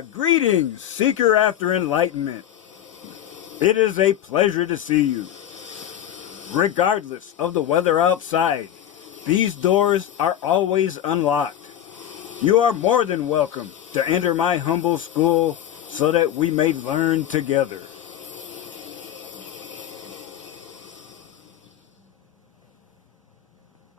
Greetings, seeker after enlightenment. It is a pleasure to see you. Regardless of the weather outside, these doors are always unlocked. You are more than welcome to enter my humble school so that we may learn together.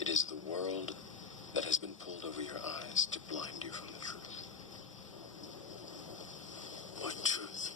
It is the world that has been pulled over your eyes to blind you from the truth. What truth?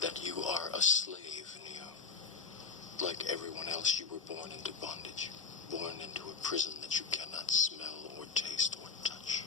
That you are a slave, Neo. Like everyone else, you were born into bondage, born into a prison that you cannot smell or taste or touch.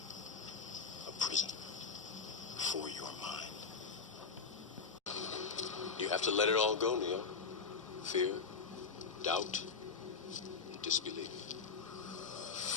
A prison for your mind. You have to let it all go, Neo. Fear, doubt, disbelief.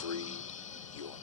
Free your mind.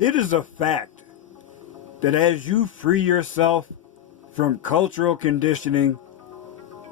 It is a fact that as you free yourself from cultural conditioning,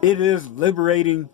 it is liberating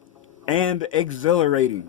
and exhilarating.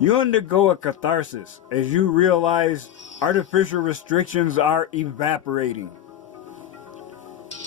You undergo a catharsis as you realize artificial restrictions are evaporating.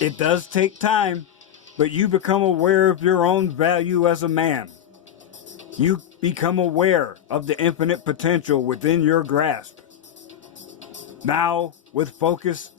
It does take time, but you become aware of your own value as a man. You become aware of the infinite potential within your grasp. Now, with focus,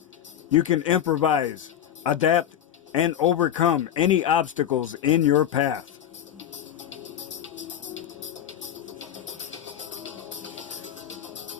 you can improvise, adapt, and overcome any obstacles in your path.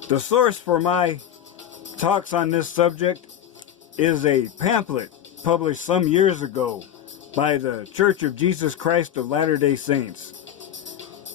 The source for my talks on this subject is a pamphlet published some years ago by the Church of Jesus Christ of Latter-day Saints.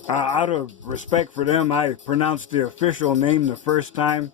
Out of respect for them, I pronounced the official name the first time.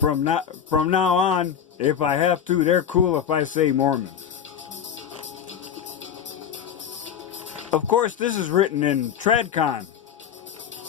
From now on, if I have to, they're cool if I say Mormons. Of course, this is written in Tradcon.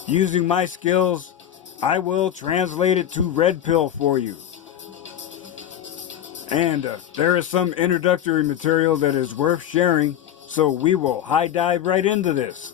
Using my skills, I will translate it to Red Pill for you. And there is some introductory material that is worth sharing, so we will high dive right into this.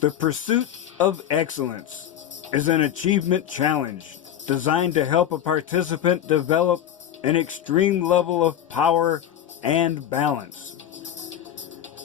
The pursuit of excellence is an achievement challenge designed to help a participant develop an extreme level of power and balance.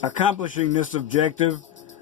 Accomplishing this objective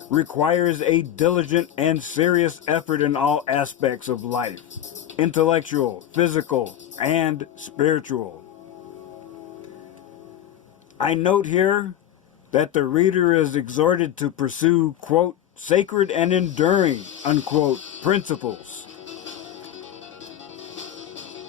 requires a diligent and serious effort in all aspects of life, intellectual, physical, and spiritual. I note here that the reader is exhorted to pursue, quote, sacred and enduring, unquote, principles.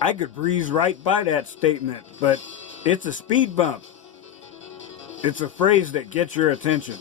I could breeze right by that statement, but it's a speed bump. It's a phrase that gets your attention.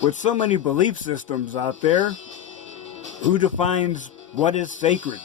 With so many belief systems out there, who defines what is sacred?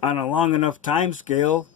On a long enough time scale,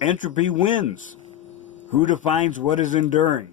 entropy wins. Who defines what is enduring?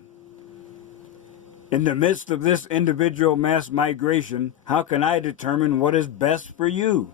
In the midst of this individual mass migration, how can I determine what is best for you?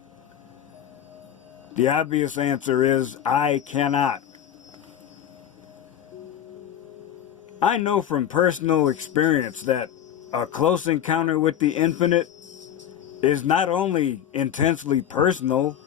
The obvious answer is, I cannot. I know from personal experience that a close encounter with the infinite is not only intensely personal,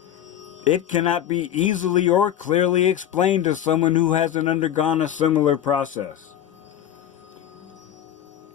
it cannot be easily or clearly explained to someone who hasn't undergone a similar process.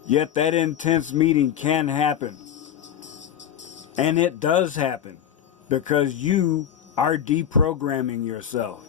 Yet that intense meeting can happen. And it does happen because you are deprogramming yourself.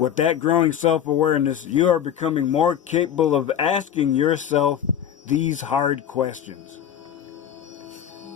With that growing self-awareness, you are becoming more capable of asking yourself these hard questions.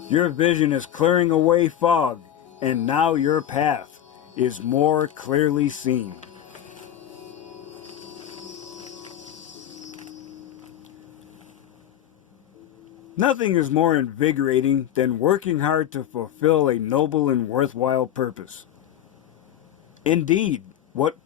Your vision is clearing away fog, and now your path is more clearly seen. Nothing is more invigorating than working hard to fulfill a noble and worthwhile purpose. Indeed, what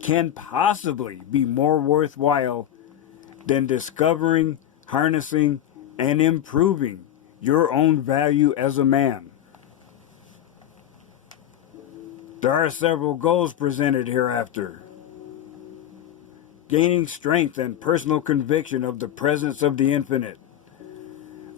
can possibly be more worthwhile than discovering, harnessing, and improving your own value as a man? There are several goals presented hereafter. Gaining strength and personal conviction of the presence of the infinite.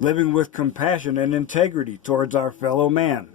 Living with compassion and integrity towards our fellow man.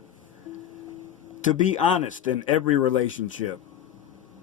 To be honest in every relationship.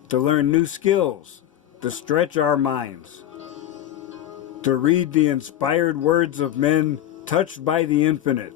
To learn new skills. To stretch our minds. To read the inspired words of men touched by the infinite.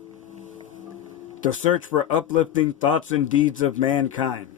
To search for uplifting thoughts and deeds of mankind.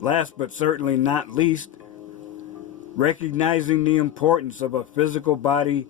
Last but certainly not least, recognizing the importance of a physical body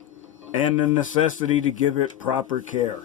and the necessity to give it proper care.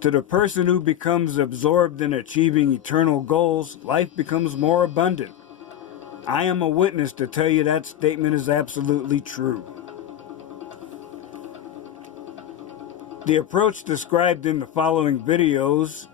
To the person who becomes absorbed in achieving eternal goals, life becomes more abundant. I am a witness to tell you that statement is absolutely true. The approach described in the following videos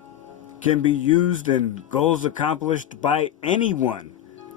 can be used in goals accomplished by anyone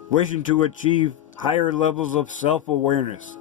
wishing to achieve higher levels of self-awareness.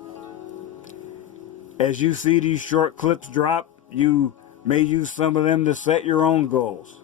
As you see these short clips drop, you may use some of them to set your own goals.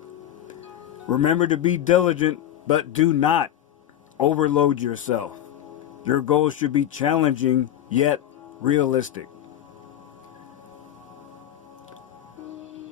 Remember to be diligent, but do not overload yourself. Your goals should be challenging, yet realistic.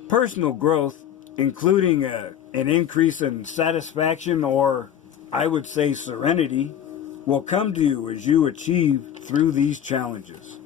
Personal growth, including an increase in satisfaction, or I would say serenity, will come to you as you achieve through these challenges.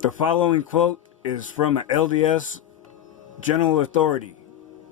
The following quote is from an LDS general authority.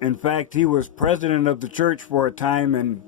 In fact, he was president of the church for a time and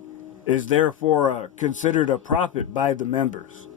is therefore considered a prophet by the members.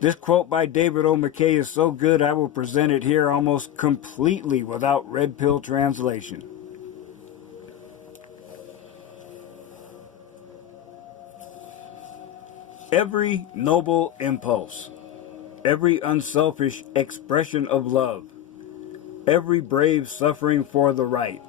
This quote by David O. McKay is so good I will present it here almost completely without red pill translation. Every noble impulse, every unselfish expression of love, every brave suffering for the right,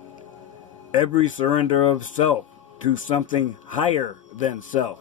every surrender of self to something higher than self,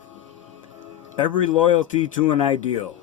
every loyalty to an ideal,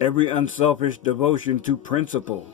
every unselfish devotion to principle,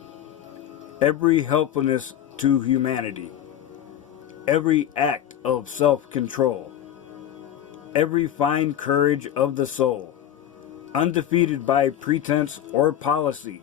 every helpfulness to humanity, every act of self-control, every fine courage of the soul, undefeated by pretense or policy,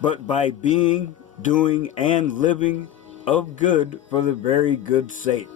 but by being, doing, and living of good for the very good sake.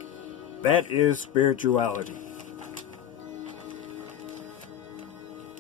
That is spirituality.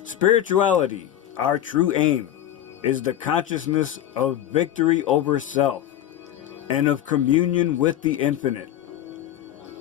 Spirituality, our true aim, is the consciousness of victory over self and of communion with the infinite.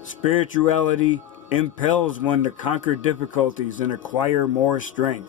Spirituality impels one to conquer difficulties and acquire more strength.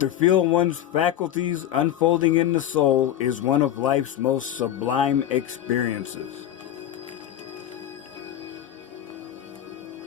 To feel one's faculties unfolding in the soul is one of life's most sublime experiences.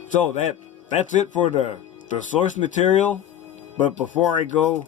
So that's it for the source material. But before I go,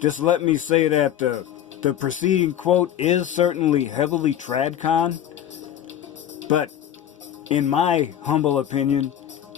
just let me say that the preceding quote is certainly heavily tradcon, but in my humble opinion,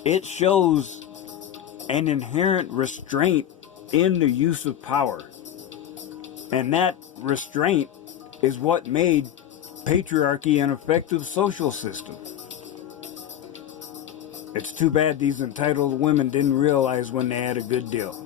it shows an inherent restraint in the use of power. And that restraint is what made patriarchy an effective social system. It's too bad these entitled women didn't realize when they had a good deal.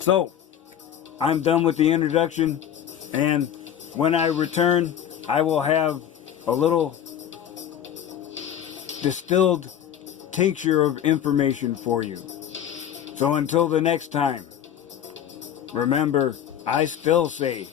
So, I'm done with the introduction, and when I return, I will have a little distilled tincture of information for you. So until the next time, remember, I still say,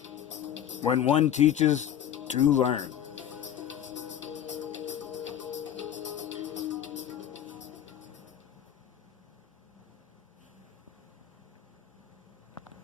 when one teaches, to learn.